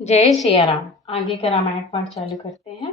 जय सिया राम। आगे का रामायण पाठ चालू करते हैं।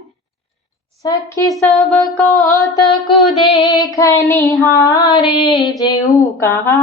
सखी सब कौतक देख निहारे, जेऊ कहा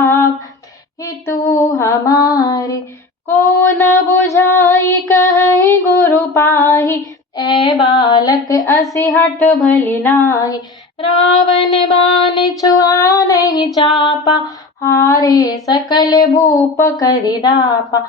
हितु हमारे। को न बुझाई कहि गुरु पाहि, ए बालक असि हठ भली नाही। रावण बाण छुआ नहीं चापा, हारे सकल भूप करिदापा।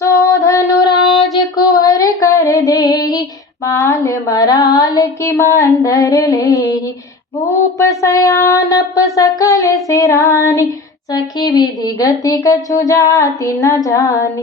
सो धनुराज कुंवर कर देहि, बाल मराल की मंदर लेहि। भूप सयानप सकल सिरानी, सखी विधि गति कछु जाति न जानी।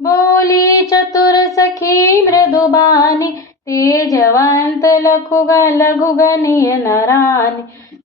बोली चतुर सखी मृदुबानी, तेजवंत लघु गनिय नरानी।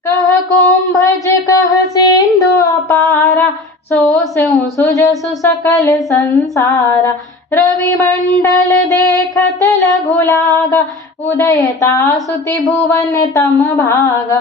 कह कुंभज कह सिंधु अपारा, सो सुजसु सकल संसारा। रवि मंडल देखत लघु लागा, उदयता सुति भुवन तम भागा।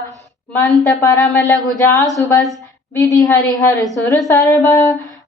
मंत परम लघु जासु बस, विधि हरिहर सुर सर्व।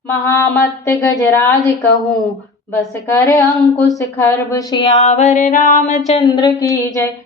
महामत्त गजराज कहूँ, बस कर अंकुश खर्ब। सियावर रामचंद्र की जय,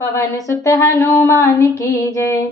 पवन सुत हनुमान की जय।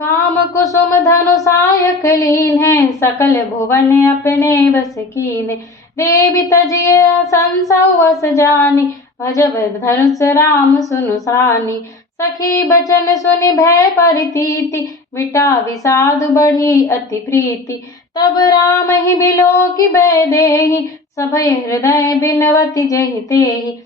काम कुसुम धनु सायक लीन है, सकल भुवन अपने बस कीने। देवी तजिय संसवस जानी, भजब धनुष राम सुनु सानी। सखी बचन सुनि भय परितीति, मिटा विषाद बढ़ी अति प्रीति। तब राम ही बिलोकि भय देहि, सभय हृदय बिनवति जहि तेहि।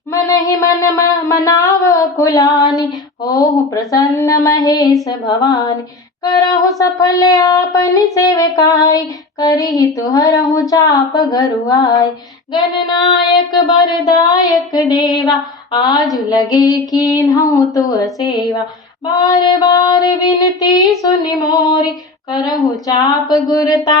मन ही मन मनाव कुलानि, होहु प्रसन्न महेश भवानी। करहु सफल आपन सेवकाई, करिहि तुहरहु चाप गरुआई। गणनायक बरदायक देवा, आजु लगे कीन्हु तुअ सेवा। बार बार विनती सुनि मोरी, करहु चाप गुरता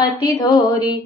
अति धोरी।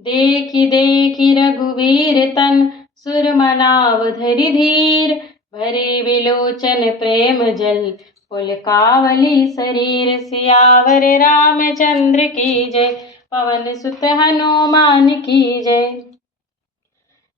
देखि देखि रघुवीर तन, सुर मनाव धरि धीर। भरे विलोचन प्रेम जल, पुलकावली शरीर। सियावर रामचंद्र की जय, पवन सुत हनुमान की जय।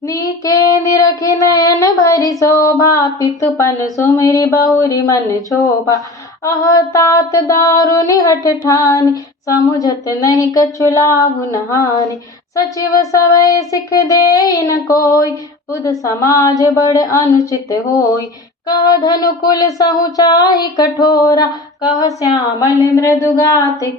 नीके निरखि नयन भरि शोभा, पितुपन सुमिरि बहुरि मन क्षोभा। अह तात दारुनि हठ ठानी, समुझत नहीं कछु लाभु न हानि। सचिव सवै सिख देइ न कोई, बुध समाज बड़ अनुचित होई। कह धनुकुल सहु चाहि कठोरा, कह श्यामल मृदु गात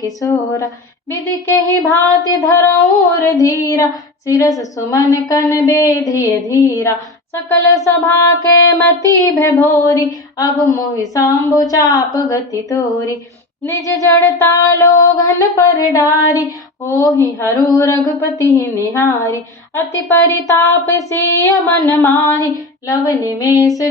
किशोरा। विधि केहि भांति धरऊँ धीरा, सिरस सुमन कन बेधिय धीरा। सकल सभा के मति भैभोरी, अब मोहि शंभु चाप गति तोरी। निज जड़ता लोगन पर डारी, होहि हरू रघुपति निहारी। अति परिताप सिय मन माहि, लव निमेष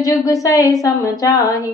जुग सै समझाहि।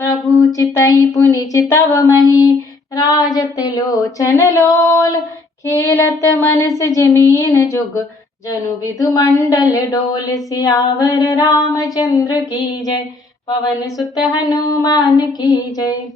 प्रभु चितई पुनि चितव मही, राजत लोचन लोल। खेलत मनस जमीन जुग, जनु विदु मंडल डोल। सियावर रामचंद्र की जय, पवन सुत हनुमान की जय।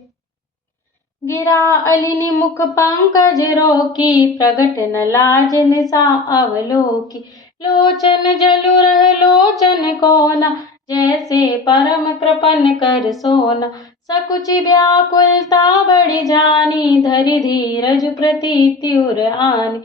गिरा अलिनि मुख पंकज रोकी, प्रगट न लाज निसा अवलोकी। लोचन जलु रह लोचन कोना, जैसे परम कृपन कर सोना। सकुचि व्याकुलता बढ़ि जानी, धरि धीरज प्रतीति उर आनी।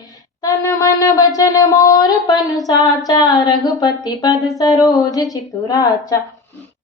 तन मन बचन मोर पन साचा, रघुपति पद सरोज चितुराचा।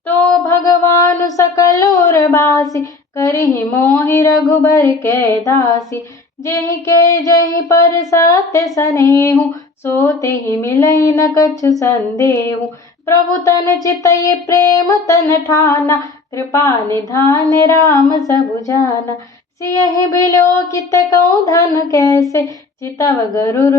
तो भगवान सकल उर बासी, करिहि मोहि रघुबर के दासी। जेहि के जेहि पर सत्य सनेहु, सो तेहि मिलई न कछु संदेहु। प्रभु तन चितई प्रेम तन ठाना, कृपा निधान राम सबु जाना। सियहि बिलोकित कौ धन कैसे, चितव गरुर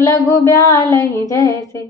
लघु ब्यालहि जैसे।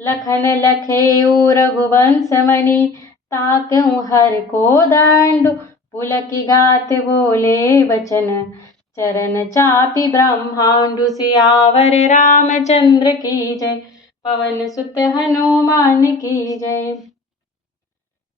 लखन लखेउ रघुवंश मणि, ताकहु हर को दंडु। पुलकी गात बोले बचन, चरण चापि ब्रह्मांडु। सियावर रामचंद्र की जय, पवन सुत हनुमान की जय।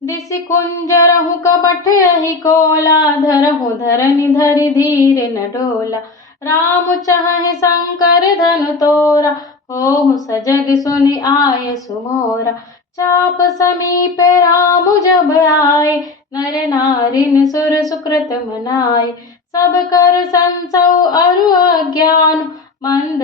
दिसि कुंजरहु कपट अहि कोला, धरहु धरनि धरि धीर न डोला। राम चाहे शंकर धनु तोरा, हो सजग सुनि आय सुमोरा। चाप समीप राम जब आए, नर नारिन सुर सुकृत मनाए। सब कर संसौ अरु अज्ञान, मंद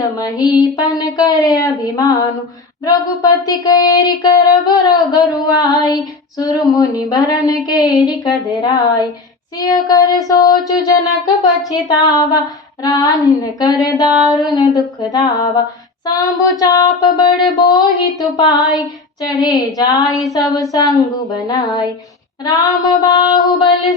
महीपन करे अभिमानु। रघुपति केरि कर बर गरुआई, सुर मुनि भरन केरि कदराई। सिय कर सोचु जनक पछितावा, रानिन कर दारुन दुख दावा। सांभु चाप बड़ बोहित पाई, चढ़े जाई सब संगु बनाई। राम बाहुबल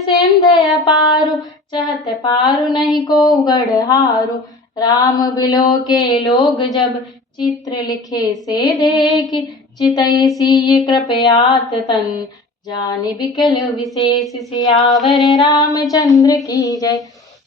सिंध अपारु, चहत पारु नहीं को गढ़हारु। राम बिलो के लोग जब, चित्र लिखे से देख। चितई सिय कृपयात तन, जानि बिकल विशेष। सियावर रामचंद्र की जय,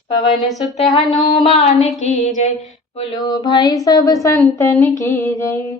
पवन सुत हनुमान की जय। बोलो भाई सब संतन की जय।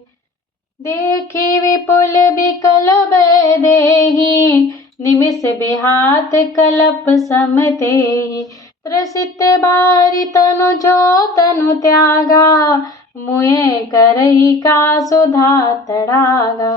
देखी विपुल बिकल भय देहि, निमिष बिहात कलप सम तेहि। त्रसित बारि तनु जो तनु त्यागा, मुए करई का सुधा तड़ागा।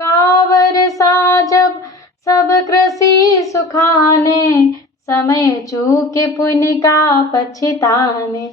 कावर साजब सब कृषि सुखाने, समय चूके पुनि का पछिताने।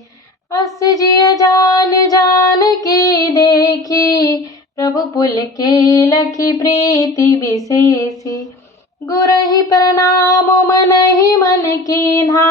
अस जिय जान जान की देखी, प्रभु पुल के लखी प्रीति विशेषी। गुरहि प्रणाम मनहि मन कीन्हा,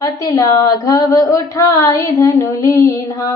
अति लाघव उठाई धनु लीन्हा।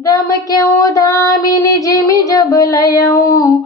दम क्यों दामिनी जिमि जब लयऊं,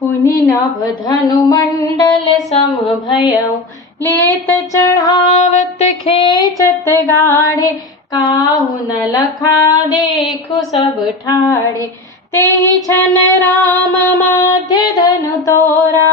पुनि नभ धनु मंडल सम भयऊं। लेत चढ़ावत खेचत गाढ़े, काहू न लखा देखु सब ठाढ़े। तेहि छन राम माध्य धनु तोरा,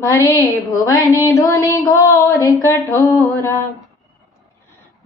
भरे भुवन धुनि घोर कठोरा।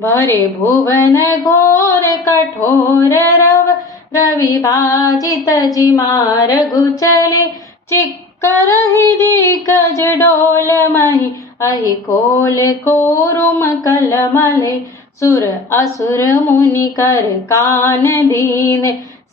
भरे भुवन घोर कठोर रव, रवि बाजित तजि मारगु चले। चिक्करहि दिग्गज डोल महि, अहि कोल कोरुम कलमले। सुर असुर मुनि कर कान दीन,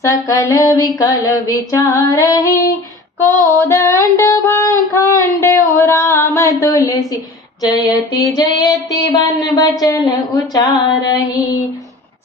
सकल विकल विचारहि। कोदंड भाखंड राम तुलसी, जयति जयति बन बचन उचारहि।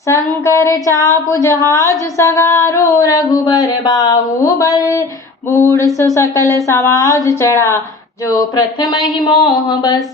शंकर चापु जहाज सगारो, रघुबर बाहुबल। बूढ़ सु सकल समाज चढ़ा, जो प्रथम ही मोह बस।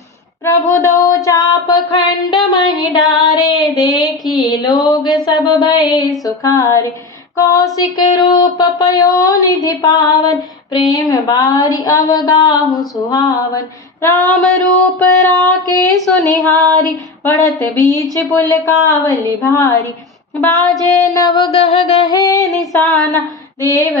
प्रभु दो चाप खंड महि डारे, देखी लोग सब भय सुखारे। कौशिक रूप पयोनिधि पावन, प्रेम बारि अवगाहु सुहावन। राम रूप राकेश निहारी, बढ़त बीच पुल कावली भारी। बाजे नव गह गहे निशाना, देव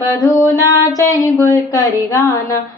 बधू नाचहि गुर करि गाना।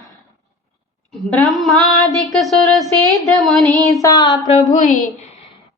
ब्रह्मादिक सुर सिद्ध मुनीसा, प्रभुहि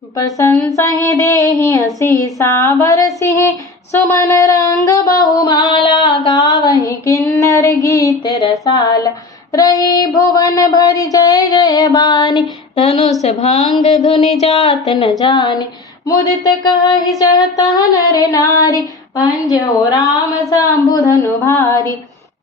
प्रशंसहि देहि असीसा। बरसिहि सुमन रंग बहुमाला, गावहि किन्नर गीत रसाला। रही भुवन भरि जय जय बानी, धनुष भंग धुनि जात न जानी। मुदित कहहि सहतह नर नारी, पंजो राम शंभु धनु भारी।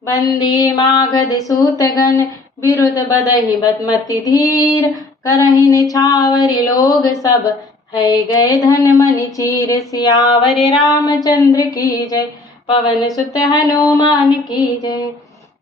बंदी मागध सूत गण, विरुद्ध बदहि बदमति धीर। करहि निछावरि लोग सब, है गए धन मनि चीर। सियावर रामचंद्र की जय, पवन सुत हनुमान की जय।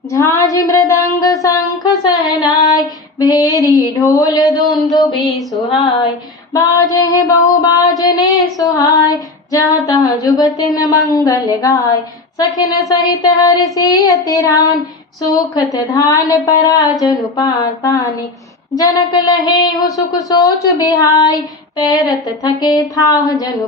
झांझ मृदंग शंख सहनाई, भेरी ढोल दुंदुभि सुहाई। बाजहि बहु बाजने सुहाय, जहाँ तहाँ जुबतिन मंगल गाय। सखिन सहित हर्षि अति रान, सुखत धान पराजनु पानी। जनक लहेहु सुख सोच बिहाई, पैरत थके थाह जनु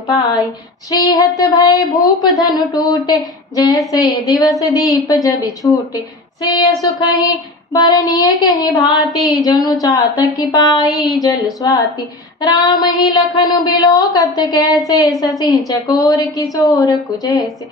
पाई। श्रीहत भय भूप धनु टूटे, जैसे दिवस दीप जबि छूटे। सिय सुखहि बरनिय कहि भांति, जनु चातक पाई जल स्वाति। राम ही लखन बिलोकत कैसे, शशि चकोर किशोर कुजैसे।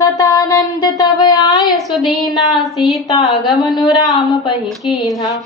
सतानंद तब आय सुदीना, सीता गमनु राम पहि कीन्हा।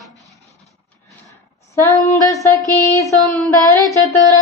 संग सखी सुंदर चतुर,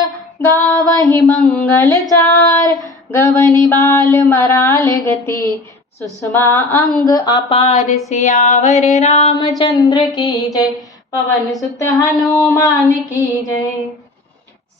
गावहि मंगल चार। गवनि बाल मराल गति, सुषमा अंग अपार। सियावर रामचंद्र की जय, पवन सुत हनुमान की जय।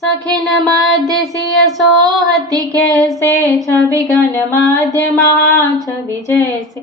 सखिन मध्य सिय सोहति कैसे, छवि घन मध्य महाछवि जैसे।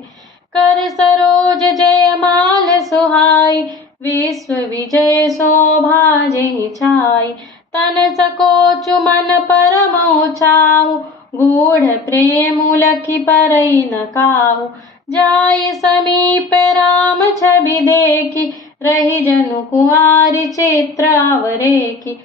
कर सरोज जयमाल सुहाई, विश्व विजय शोभा जेहि छाई। तन सकोचु मन परमौ छाऊ, गूढ़ प्रेम लखि परई न काहू। जाय समीप राम छवि देखी, रही जनु कुआरी चित्र अवरेखी।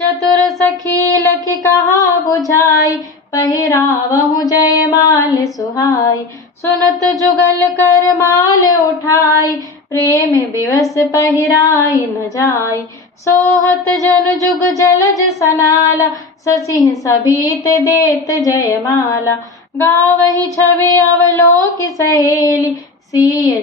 चतुर सखी लखि कहा बुझाई, पहिरावहु जयमाल सुहाई। सुनत जुगल कर माल उठाई, प्रेम विवश पहिराई न जाई। सोहत जन जुग जलज सनाला, ससिह सभीत देत जयमाला। गावहि छवि अवलोकि सहेली, सिय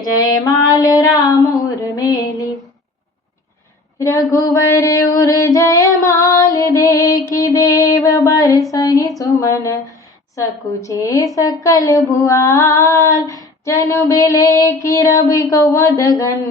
जयमाल राम उर्मिली। रघुवर उर जयमाल देखि, देव बरसहि सुमन। सकुचे सकल भुआल, जनु बिलेकि रवि कवदगन।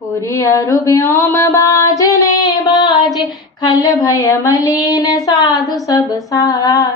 पुरि अरु व्योम बाजने बाजे, खल भय मलिन साधु सब सार।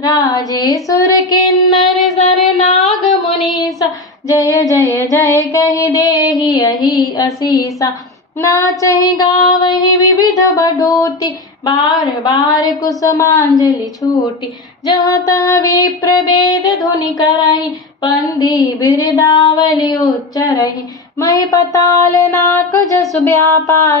राजे सुर किन्नर सर नाग मुनीसा, जय जय जय कहि देहि अहि असीसा। नाचहि गावहि विविध बडोति, बार बार कुसुमांजलि छूटी। जहाँ तहाँ विप्र वेद धुनि करहि, पंदी बिरदावली उच्चरहि। महि पताल नाक जसु व्यापा,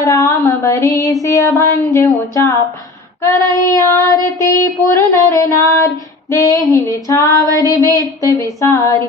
राम बरीसि अभंजउ चापा। करहि आरती पुर नर नारी, देहि निछावरि बित्त बिसारी।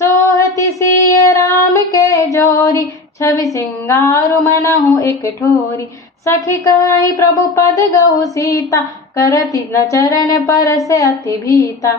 सोहति सिय राम के जोरी, छवि सिंगारु मनहु एक ठोरी। सखी कहि प्रभु पद गौ सीता, करति न चरण परस अति भीता।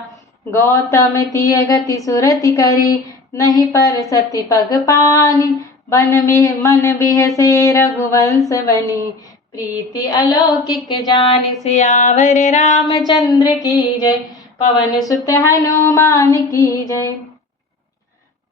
गौतम तिय गति सुरति करी, नहीं परसति पग पानी। बन में मन बिहसे रघुवंश बनी, प्रीति अलौकिक जानि। सियावर रामचंद्र की जय, पवन सुत हनुमान की जय।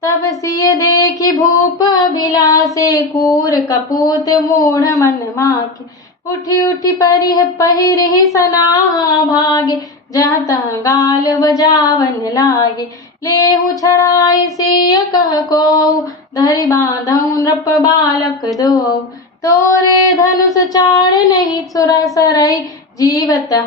तब सिय देखि भूप बिलासे, कूर कपूत मूढ़ मन माखे। उठी उठी परिह पहिरहि सनाहा भागे, जहाँ तहाँ गाल बजावन लागे। लेहु छड़ाई सिय कह कोउ, धरि बाँधउ नृप बालक दोउ। तोरे धनुष चाड़ नहीं सुरा सरई, जीवत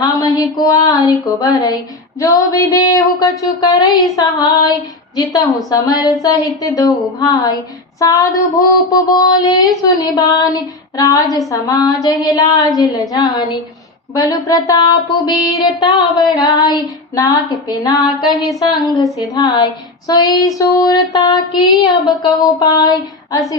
हमहि कुआरि को बरई। जो विदेहु कछु करई सहाय, जितहु समर सहित दो भाई। साधु भूप बोले सुनि बानी, राज समाज ही लाज लजानी। बलु प्रताप वीरता बढ़ाई, नाक पिनाकहि संग सिधाई। सोई सूरता की अब कहु पाई, असि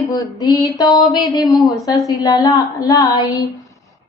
बुद्धि तो विधि मुँह ससि लाई।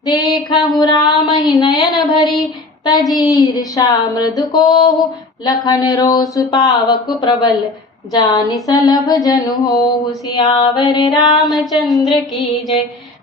देखहु राम ही नयन भरी, तजी ईर्षा मृदु कोहु। लखन रोसु पावक प्रबल, जानि सलभ जनु होहु। सियावर रामचंद्र की जय,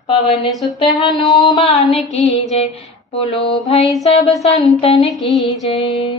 पवन सुत हनुमान की जय। बोलो भाई सब संतन की जय।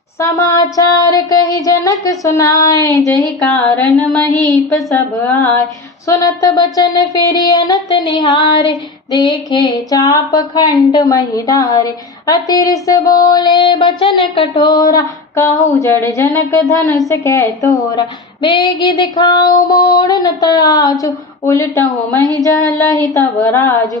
समाचार कहि जनक सुनाए, जहि कारण महीप सब आए। सुनत बचन फिरि अनत निहारे, देखे चाप खंड मही डारे। अतिरिस बोले बचन कठोरा, कहु जड़ जनक धनुष कै तोरा। बेगी दिखाओ मोड़ न तराजु, उलटहु महि जलहि तब राजु।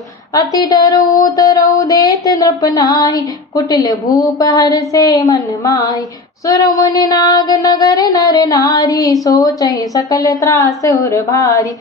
अति डरु उतरउ देत नृप नाही, कुटिल भूप हरषे मन माही। सुर मुनि नाग नगर नर नारी, सोचहि सकल त्रास उर भारी।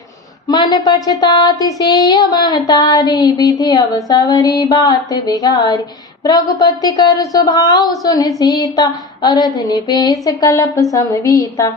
मन पछताति सिय महतारी, विधि अवसवरी बात बिगारी। रघुपति कर सुभाव सुन सीता, अरध निपेश कलप समवीता।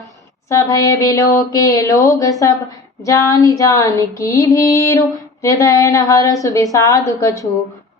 सभय बिलो के लोग सब, जानि जानकी भीरु। हृदय न हरसु विषादु कछु,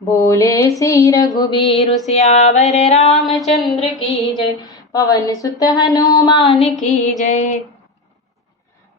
बोले सी रघुबीरु। सियावर रामचंद्र की जय, पवन सुत हनुमान की जय।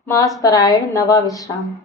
मास परायण नवा विश्राम।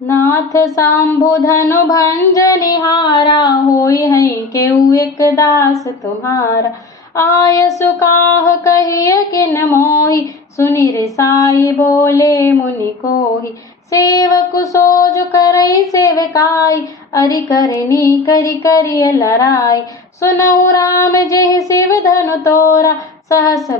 नाथ सांभु धनु भंजनिहारा, होई है केउ एक दास तुम्हारा। आय सुकाह कहिय किन मोहि, सुनि रिसाई बोले मुनि कोहि। सेवक सोज करई सेवकाई, अरि करनी करि करिय लराई। सुनहु राम जेहि शिव धनु तोरा, सहस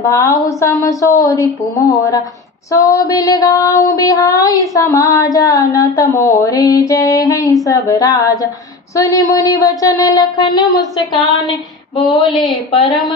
बाहु सम सो रिपु मोरा। सो बिल गाऊं बिहाई समाजा, न तमोरे जय हैं सब राजा। सुनि मुनि बचन लखन मुस्काने, बोले परम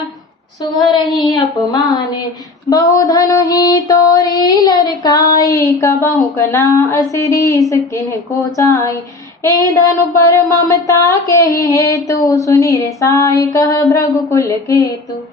सुहरहि अपमाने। बहु धनु ही तोरी लरकाई, कबहु कना असिरीस किन्ह को चाई। ए धनु पर ममता के हेतु, सुनि रिसाई कह भृगुकुल केतु।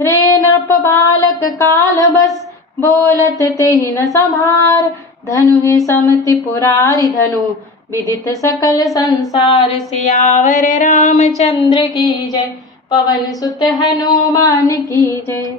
रे नृप बालक काल बस, बोलत तेहि न संभार। धनु है समति पुरारी धनु, विदित सकल संसार। सियावर रामचंद्र की जय, पवन सुत हनुमान की जय।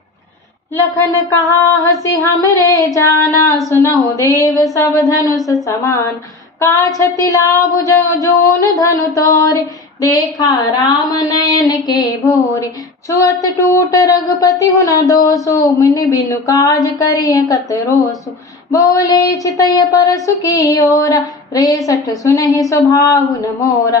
लखन कहा हसी हमरे जाना, सुनहु देव सब धनुष समान। काछति लाभु जोन धनु तोरे, देखा राम नयन के भोरे। छुअत टूट रघुपति हुन दोसु, मुनि बिनु काज करिय कत रोसु। बोले चितय परसु की ओरा, रेसठ सुनहि स्वभाव न मोरा।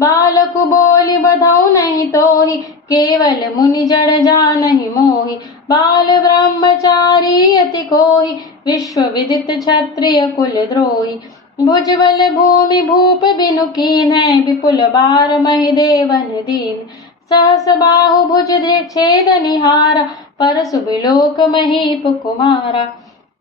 बालकु बोली बधौ नहीं तोहि, केवल मुनि जड़ जानहि मोहि। बाल ब्रह्मचारी अति कोहि, विश्व विदित क्षत्रिय कुल द्रोही। भुजबल भूमि भूप बिनु कीन्ह, विपुल बार महि देवन दीन। सहस बाहु भुज छेद निहारा, परसु बिलोक महीप कुमारा।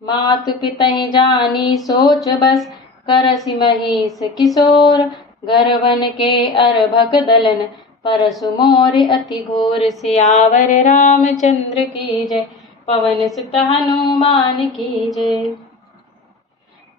मातु पितहि जानी सोच बस, करसि महिष किशोर। गर्वन के अर्भक दलन, परसु मोर अति घोर। सियावर रामचंद्र की जय, पवन सुत हनुमान की जय।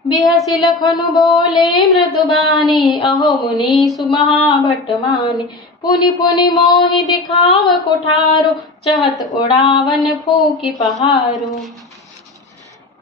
बिहसि लखनु बोले मृदुबानी, अहो मुनि सुमहाभट मानी। पुनि पुनि मोहि दिखाव कुठारो, चहत उड़ावन फूकि पहारो।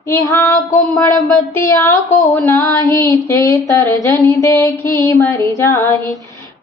यहाँ कुम्हड़ बतिया को नाही, ते तरजनि देखी मरि जाहि।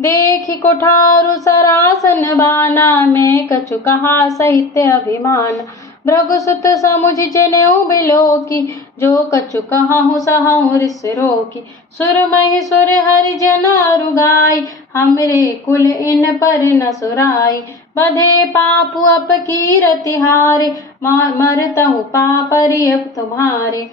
देखी कुठारु सरासन बाना, मैं कछु कहा सहित अभिमान। भृगुसुत समुझ जनेऊ बिलोकी, जो कछु कहूँ सहूँ रिस रोकी। सुर महि सुर हरि जन अरु गाई, हमरे कुल इन पर न सुराई। बधे पापु अपकीरति हारे, मरतहु पापरि अब तुम्हारे।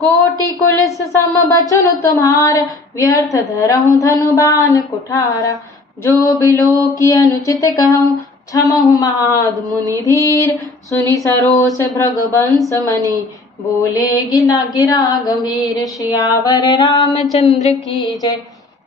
कोटि कुलिस सम बचन तुम्हारा, व्यर्थ धरहु धनु बाण कुठारा। जो बिलोकी अनुचित कहूँ, क्षमहु महाधु मुनि धीर। सुनि सरोस भृगुवंश मनि, बोले गिला गिरा गंभीर। सियावर रामचंद्र की जय,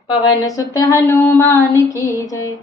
पवन सुत हनुमान की जय।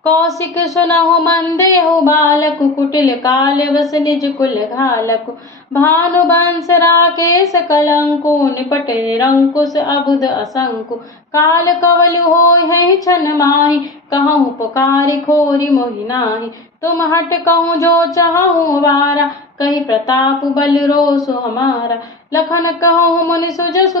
कौशिक सुनहु मंदेहु बालक, कुटिल काल बस निज कुल घालक। भानुवंश राकेश कलंकु, निपट निरंकुश अबुध असंकु। काल कवलु होय है छन माहि, कहूँ पुकारि खोरि मोहि नाही। तुम हट कहूँ जो चाहूँ वारा, कही प्रताप बल रोसु हमारा। लखन कहूँ मुनि सुजसु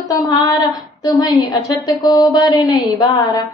तुम्हारा, तुम्हें अछत को बर नहीं बारा।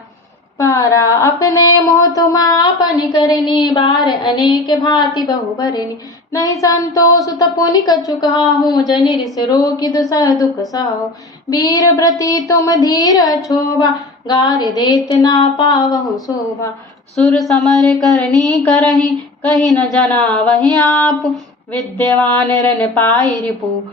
पारा अपने मोह तुम आपन करनी, बार अनेक भांति बहु भरनी। नहीं संतोष तपुनि कछु कहाहूँ, जनि रिस रोकि दुसह दुख साहू। वीर व्रती तुम धीर छोबा, गारि देत ना पावहु शोभा। सुर समर करनी करहि, कहि न जना वही आप। विद्यवान रन पाई रिपु,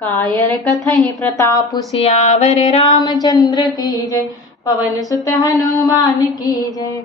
कायर कथहि प्रतापु। सियावर रामचंद्र की जय, पवन सुत हनुमान की जय।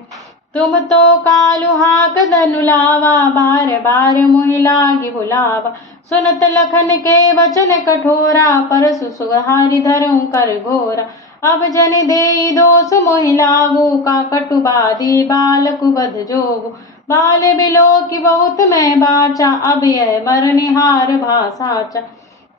तुम तो कालु हाक धनु लावा, बार बार मोहि लागी बुलावा। सुनत लखन के वचन कठोरा, परसु सुहारि धरऊं कर घोरा। अब जन देई दोष मोहि लागू, का कटुबादी बालकु बध जोगु। बाल बिलोकी बहुत मैं बाचा, अब यह मरनिहार भासाचा।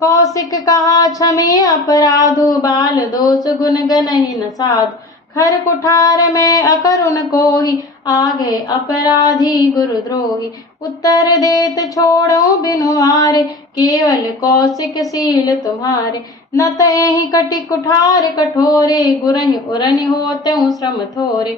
कौशिक कहा क्षमे अपराधु, बाल दोष गुण गनहि न साधु। खर कुठार में अकरुण कोहि, आगे अपराधी गुरुद्रोही। उत्तर देत छोड़ो बिनु हारे, केवल कौशिक सील तुम्हारे। न तहि कटि कुठार कठोरे, गुरहि उरनि होतउ श्रम थोरे।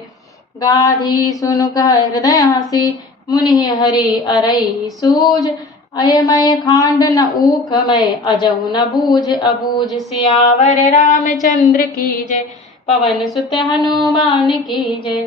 गाधी सुनु कह हृदय हसी, मुनि हरि अरई सूझ। अयमय खांड न ऊख मय, अजहु न बूझ अबूझ। सियावर रामचंद्र की जय, पवन सुत हनुमान की जय।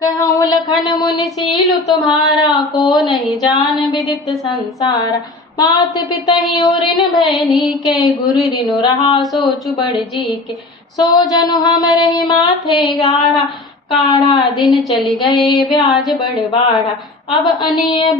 कहऊँ लखन मुनि सीलु तुम्हारा, को नहीं जान विदित संसारा। मात पितहि उरिन भय नीके, गुरु रिनु रहा सोचु बड़ जी के। सो जनु हम रही माथे गाढ़ा, काढ़ा दिन चली गए ब्याज बड़ बाढ़ा। अब अनिय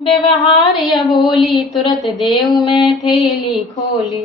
व्यवहार य बोली, तुरत देव मैं थेली खोली।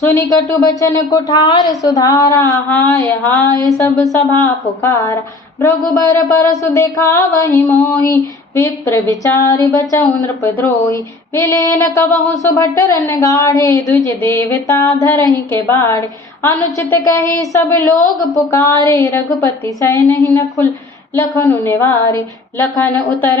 सुनि कटु बचन कुठार सुधारा, हाय हाय सब सभा पुकारा। भृगुबर परसु देखावहि मोहि, विप्र विचारि बचऊ नृपद्रोही। विलेन कबहु सुभट रन गाढ़े, द्विज देवता धरहि के बाढ़े। अनुचित कही सब लोग पुकारे, रघुपति सैन्हि नकुल लखनु निवारे। लखन उतर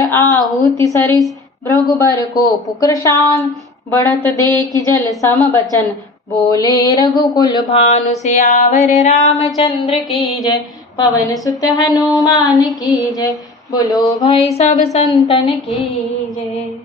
आहुति सरिस, भृगुबर को पुकृशान। बढ़त देखि जल सम बचन, बोले रघुकुल भानु। सियावर रामचंद्र की जय, पवन सुत हनुमान की जय। बोलो भाई सब संतन की जय।